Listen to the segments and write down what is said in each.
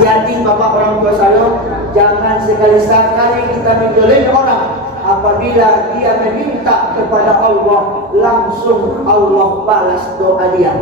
Hati-hati bapak orang tua saya, jangan sekali-sekali kita menjolimi orang. Apabila dia meminta kepada Allah, langsung Allah balas doa dia.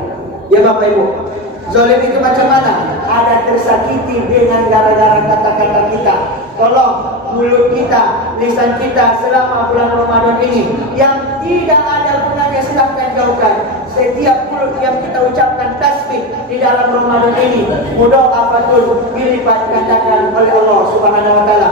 Ya bapak ibu, zalim itu macam mana? Ada tersakiti dengan gara-gara kata-kata kita. Tolong mulut kita, lisan kita selama bulan Ramadan ini yang tidak ada gunanya silahkan jauhkan. Setiap mulut yang kita ucapkan tasbih di dalam Ramadan ini, mudah apapun dilipat gandakan oleh Allah Subhanahu wa taala.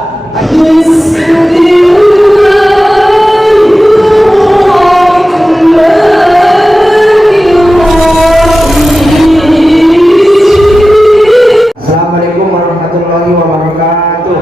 Assalamualaikum warahmatullahi wabarakatuh.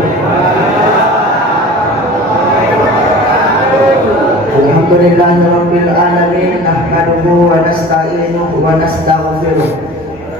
Alhamdulillahirabbil alamin, nahmaduhu wa nasta'inuhu wa nastaghfiruh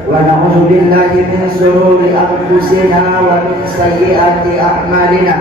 wa na'udzu billahi min shururi anfusina wa min sayyiati a'malina.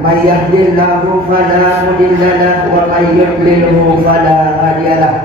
May yahdihillahu fala mudilla lahu wa may yudlilhu fala hadiya lahu.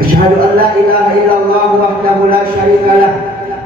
Asyhadu an la ilaha illallah wahdahu la syarika lah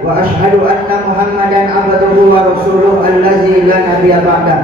wa asyhadu anna Muhammadan abduhu wa rasuluhu allazi la nabiyya ba'da.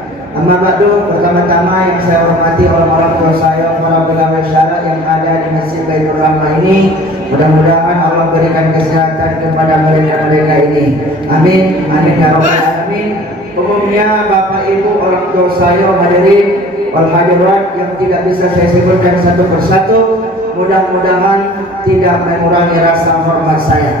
Amma ba'du, pertama-tama yang saya hormati orang-orang tua saya, para pegawai syara yang ada di Masjid Baitur Rahmah ini, mudah-mudahan Allah berikan kesehatan kepada mereka ini. Amin, amin ya rabbal alamin. Umumnya Bapak Ibu orang tua saya hadirin wal hadirat yang tidak bisa saya sebutkan satu persatu, mudah-mudahan tidak mengurangi rasa hormat saya.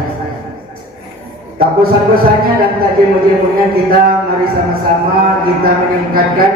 Tak bosan-bosannya dan tak jemu-jemunya kita mari sama-sama kita meningkatkan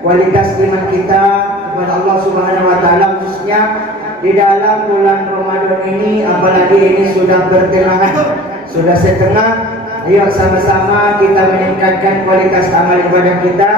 kualitas iman kita kepada Allah Subhanahu wa taala, khususnya di dalam bulan Ramadan ini, apalagi ini sudah bertengahan, sudah setengah. Ayo sama-sama kita meningkatkan kualitas amal ibadah kita.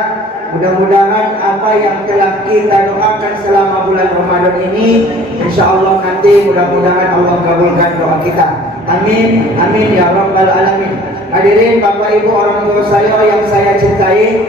Mudah-mudahan apa yang telah kita doakan selama bulan Ramadan ini, insya Allah nanti mudah-mudahan Allah kabulkan doa kita. Amin, amin ya rabbal alamin. Hadirin Bapak Ibu orang tua saya yang saya cintai,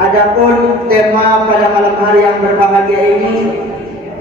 adapun tema pada malam hari yang berbahagia ini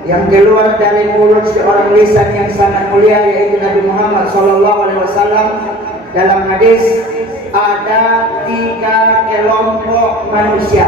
yang keluar dari mulut seorang lisan yang sangat mulia, yaitu Nabi Muhammad SAW. Dalam hadis ada 3 kelompok manusia,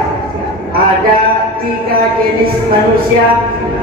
ada 3 jenis manusia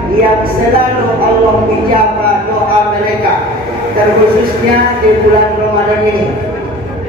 yang selalu Allah ijabah doa mereka, terkhususnya di bulan Ramadan ini.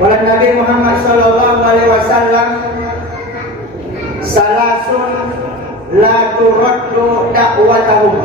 Oleh Nabi Muhammad SAW, salasun la turaddu da'watahum.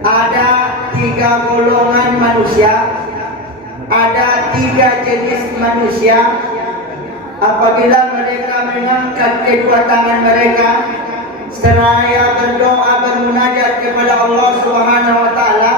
Ada 3 golongan manusia, ada 3 jenis manusia. Apabila mereka mengangkat kedua tangan mereka seraya berdoa bermunajat kepada Allah Subhanahu wa taala,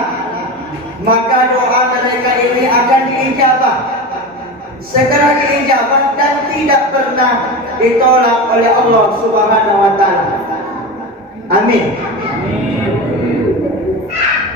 maka doa mereka ini akan diijabah, segera diijabah dan tidak pernah ditolak oleh Allah Subhanahu wa taala. Amin.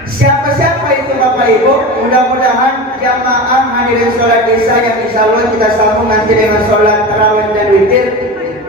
Siapa-siapa itu Bapak Ibu? Mudah-mudahan jamaah hadirin sholat isya yang insya Allah kita sambung nanti dengan sholat tarawih dan witir,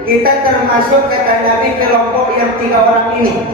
kita termasuk kata Nabi kelompok yang 3 orang ini.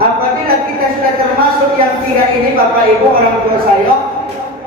Apabila kita sudah termasuk yang 3 ini Bapak Ibu orang tua saya,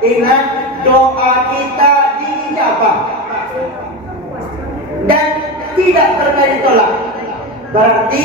ingat doa kita diijabah dan tidak pernah ditolak. Berarti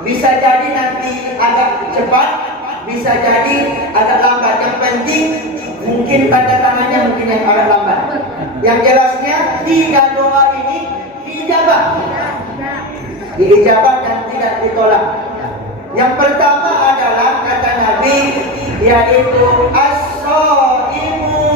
bisa jadi nanti agak cepat, bisa jadi agak lambat. Yang penting mungkin tanda tangannya mungkin yang agak lambat. Yang jelasnya 3 doa ini diijabah dan tidak ditolak. Yang pertama adalah kata Nabi, yaitu as-shaimu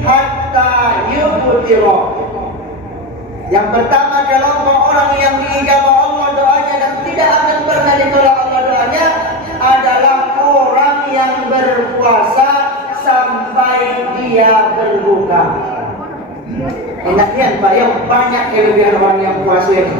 hatta yubtira. Yang pertama kelompok orang yang diijabah Allah doanya dan tidak akan pernah ditolak Allah doanya adalah orang yang berpuasa sampai dia berbuka. Enaknya Pak, yang banyak kelebihan orang yang puasa ini.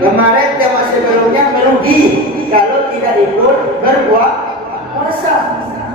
Kemarin tema sebelumnya merugi kalau tidak ikut berpuasa.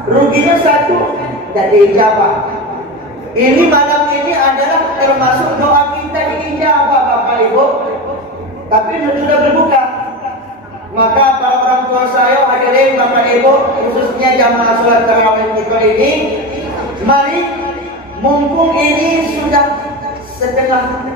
Ruginya 1, tidak diijabah. Ini malam ini adalah termasuk doa kita diijabah Bapak Ibu, tapi sudah berbuka. Maka para orang tua saya hadirin Bapak Ibu, khususnya jamaah sholat tarawih kita ini, mari mumpung ini sudah setengah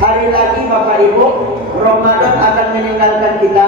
hari lagi Bapak Ibu, Ramadan akan meninggalkan kita.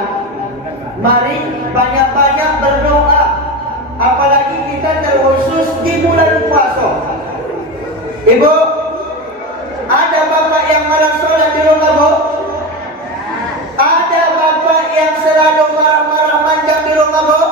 Mari banyak-banyak berdoa, apalagi kita terkhusus di bulan puasa. Ibu, ada bapak yang malas sholat di rumah, Bu? Ada bapak yang selalu marah-marah manjang di rumah, Bu?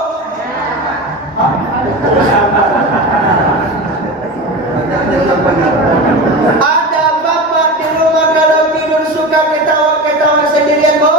Ada bapak di rumah kalau tidur suka ketawa-ketawa sendirian, Bu?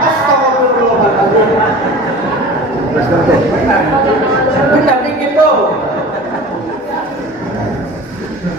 Astagfirullahaladzim. Benar dikit, Bu.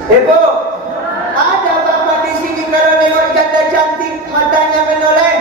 Ibu, ada bapak di sini kalau nengok janda cantik matanya menoleh?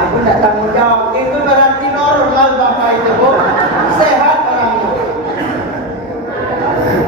Aku tidak tanggung jawab. Itu berarti normal bapak itu, Bu. Sehat orangnya.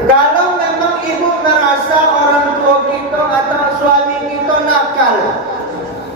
Kalau memang ibu merasa orang tua kita atau suami kita nakal,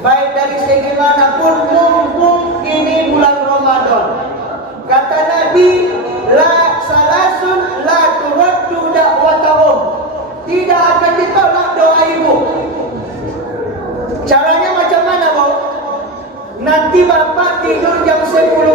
baik dari segi manapun, mumpung ini bulan Ramadan, kata Nabi, la salasun la turaddu da'watahum, tidak akan ditolak doa ibu. Caranya macam mana, Bu? Nanti bapak tidur jam 10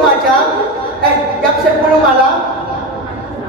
malam.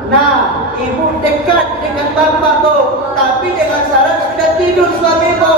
Nah, ibu dekat dengan bapak, Bu, tapi dengan syarat sudah tidur suami, Bu.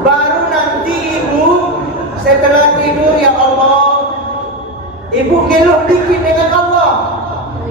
Baru nanti ibu setelah tidur, ya Allah, ibu geluh dikit dengan Allah.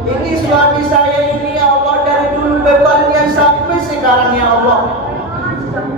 Ini suami saya ini, ya Allah, dari dulu bebannya sampai sekarang, ya Allah.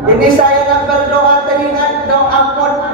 Ini saya nak berdoa teringat doa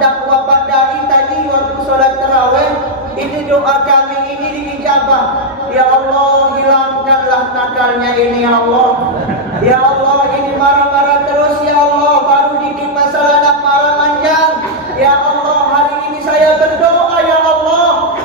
dakwah Pak Dai tadi waktu sholat tarawih. Ini doa kami ini diijabah. Ya Allah, hilangkanlah nakalnya ini, ya Allah. Ya Allah, ini marah-marah terus, ya Allah. Baru dikit masalah nak marah manjang. Ya Allah, hari ini saya berdoa, ya Allah.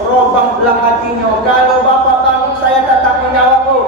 Robahlah hatinya. Kalau bapak bangun saya tak tanggung jawab, Bu.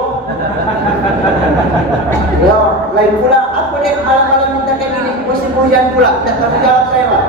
Ya, lain pula. Aku deh malam-malam minta kayak gini, musim hujan pula. Tak tanggung jawab saya, Pak.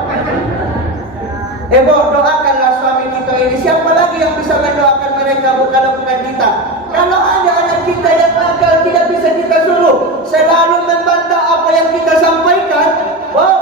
Bu, doakanlah suami kita ini. Siapa lagi yang bisa mendoakan mereka, Bu, kalau bukan kita? Kalau ada anak kita yang nakal, tidak bisa kita suruh selalu membantah apa yang kita sampaikan. Oh,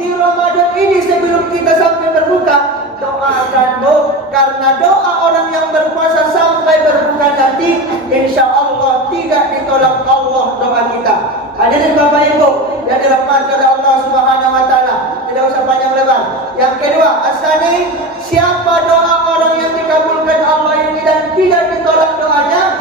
di Ramadan ini sebelum kita sampai berbuka, doakan, Bu, karena doa orang yang berpuasa sampai berbuka nanti, insya Allah tidak ditolak Allah doa kita. Hadirin Bapak Ibu yang dirahmati oleh Allah Subhanahu wa taala, tidak usah panjang lebar. Yang kedua, asani, siapa doa orang yang dikabulkan Allah ini dan tidak ditolak doanya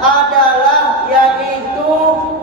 adalah yaitu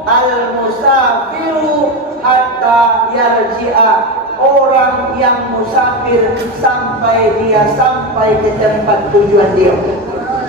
al-musafiru hatta yarji'a, orang yang musafir sampai dia sampai ke tempat tujuan dia.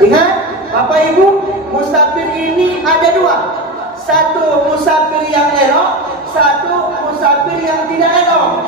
Ingat, Bapak Ibu, musafir ini ada dua. Satu musafir yang elok, satu musafir yang tidak elok.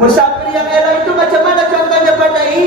Musafir yang elok itu macam mana contohnya, Pak Dai?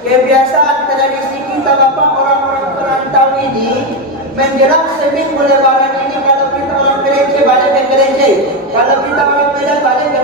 Kebiasaan tradisi kita, Bapak, orang-orang perantau ini menjelang seminggu lebaran ini, kalau kita orang Kerenje balik ke Kerenje, kalau kita orang Medan balik ke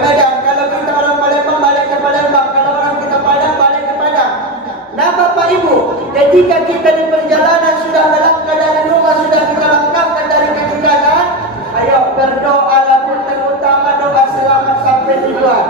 Medan, kalau kita orang Palembang balik ke Palembang, kalau orang kita Padang balik ke Padang. Nah, Bapak Ibu, ketika kita di perjalanan sudah dalam keadaan rumah, sudah kita langkahkan dari ketinggalan, ayo berdoalah, terutama doa selamat sampai tujuan.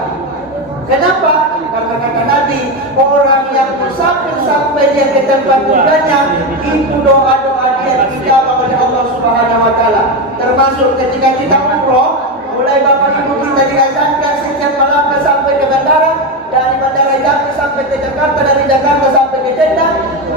Kenapa? Karena kata Nabi, orang yang musafir sampai dia ke tempat tujuannya, itu doa-doa dia dijawab oleh Allah Subhanahu wa taala. Termasuk ketika kita umroh, mulai Bapak Ibu kita diazankan setiap malam sampai ke bandara, dari bandara Jambi sampai ke Jakarta, dari Jakarta sampai ke Jeddah.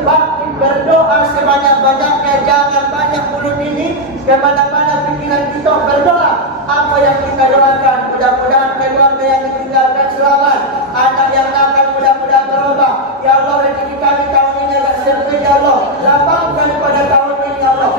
Pak, berdoa sebanyak-banyaknya, jangan banyak mulut ini, kemana-mana pikiran kita berdoa. Apa yang kita doakan, mudah-mudahan keluarga yang ditinggalkan selamat, anak yang nakal mudah-mudahan berubah. Ya Allah, rezeki kami tahun ini agak sempit, ya Allah, lapangkan pada tahun ini, ya Allah.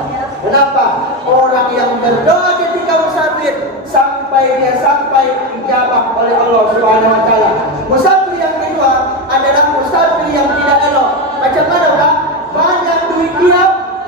Kenapa? Orang yang berdoa ketika musafir sampai dia sampai dijabah oleh Allah Subhanahu wa taala. Musafir yang kedua adalah musafir yang tidak elok. Macam mana, Pak? Banyak duit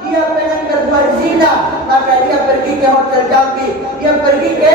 dia pengen berbuat zina, maka dia pergi ke hotel Jambi, dia pergi ke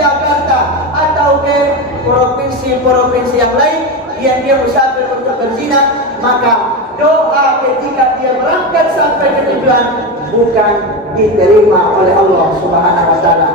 Jakarta atau ke provinsi-provinsi yang lain, dia musafir untuk berzina, maka doa ketika dia berangkat sampai ke tujuan bukan diterima oleh Allah Subhanahu wa taala.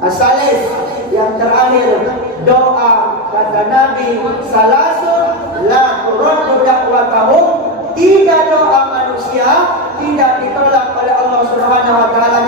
Asalis yang terakhir, doa kata Nabi salasun la turaddu da'watahum, 3 doa manusia tidak ditolak oleh Allah Subhanahu wa taala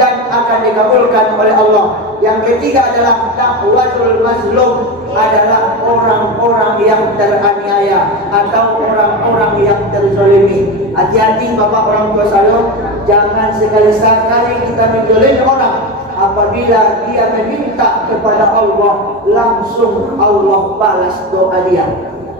dan akan dikabulkan oleh Allah. Yang ketiga adalah dakwatul mazlum, adalah orang-orang yang teraniaya atau orang-orang yang terzalimi. Hati-hati Bapak orang tua saya, jangan sekali-sekali kita menzalimi orang. Apabila dia meminta kepada Allah, langsung Allah balas doa dia.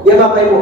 Ya Bapak Ibu,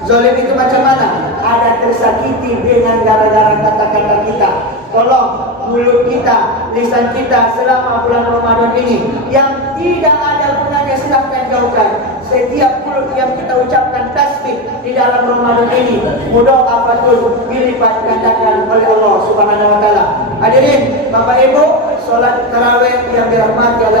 zalim itu macam mana? Ada tersakiti dengan gara-gara kata-kata kita. Tolong mulut kita, lisan kita selama bulan Ramadan ini yang tidak ada gunanya silahkan jauhkan. Setiap mulut yang kita ucapkan tasbih di dalam Ramadan ini, mudah apapun dilipat gandakan oleh Allah Subhanahu wa taala. Hadirin Bapak Ibu, salat tarawih yang dirahmati oleh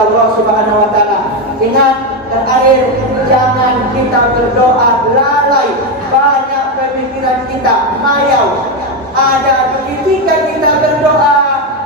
Allah Subhanahu wa taala. Ingat, terakhir, jangan kita berdoa lalai. Banyak pemikiran kita mayau. Ada ketika kita berdoa,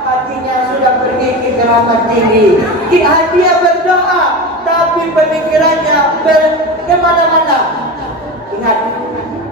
hatinya sudah pergi ke keramat tinggi. Dia berdoa, tapi pemikirannya kemana-mana. Ingat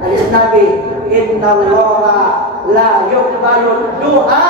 hadis Nabi, innallaha la yuqbalu du'a.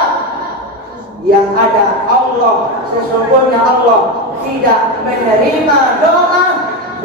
Yang ada Allah, sesungguhnya Allah tidak menerima doa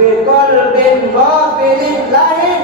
biqalbin ghafilin lain,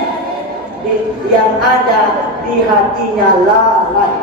yang ada di hatinya lalai.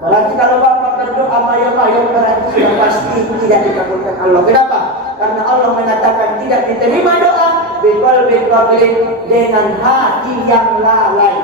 Berarti kalau Bapak berdoa mayo-mayo, berarti sudah pasti tidak dikabulkan Allah. Kenapa? Karena Allah mengatakan tidak diterima doa biqalbin ghafilin, dengan hati yang lalai.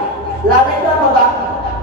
Lalai itu apa Pak?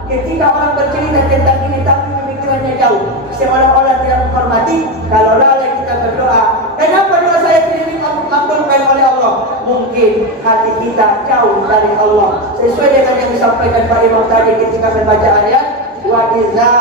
Ketika orang bercerita tentang ini tapi pemikirannya jauh, seolah-olah tidak menghormati. Kalau lalai kita berdoa, kenapa doa saya tidak dikabulkan oleh Allah? Mungkin hati kita jauh dari Allah. Sesuai dengan yang disampaikan Pak Imam tadi ketika membaca ayat, wa iza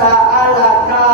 sa'alaka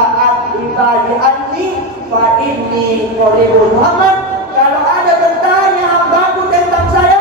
ibadi anni fa inni qaribun. Muhammad, kalau ada bertanya hambaku tentang saya,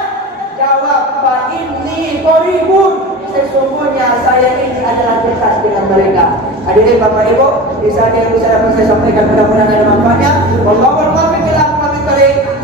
jawab fa inni qaribun, sesungguhnya saya ini adalah dekat dengan mereka. Hadirin Bapak Ibu, di saat yang bisa dapat saya sampaikan mudah-mudahan ada manfaatnya. Wallahu a'lam bishawab.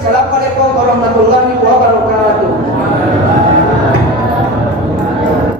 Assalamualaikum warahmatullahi wabarakatuh.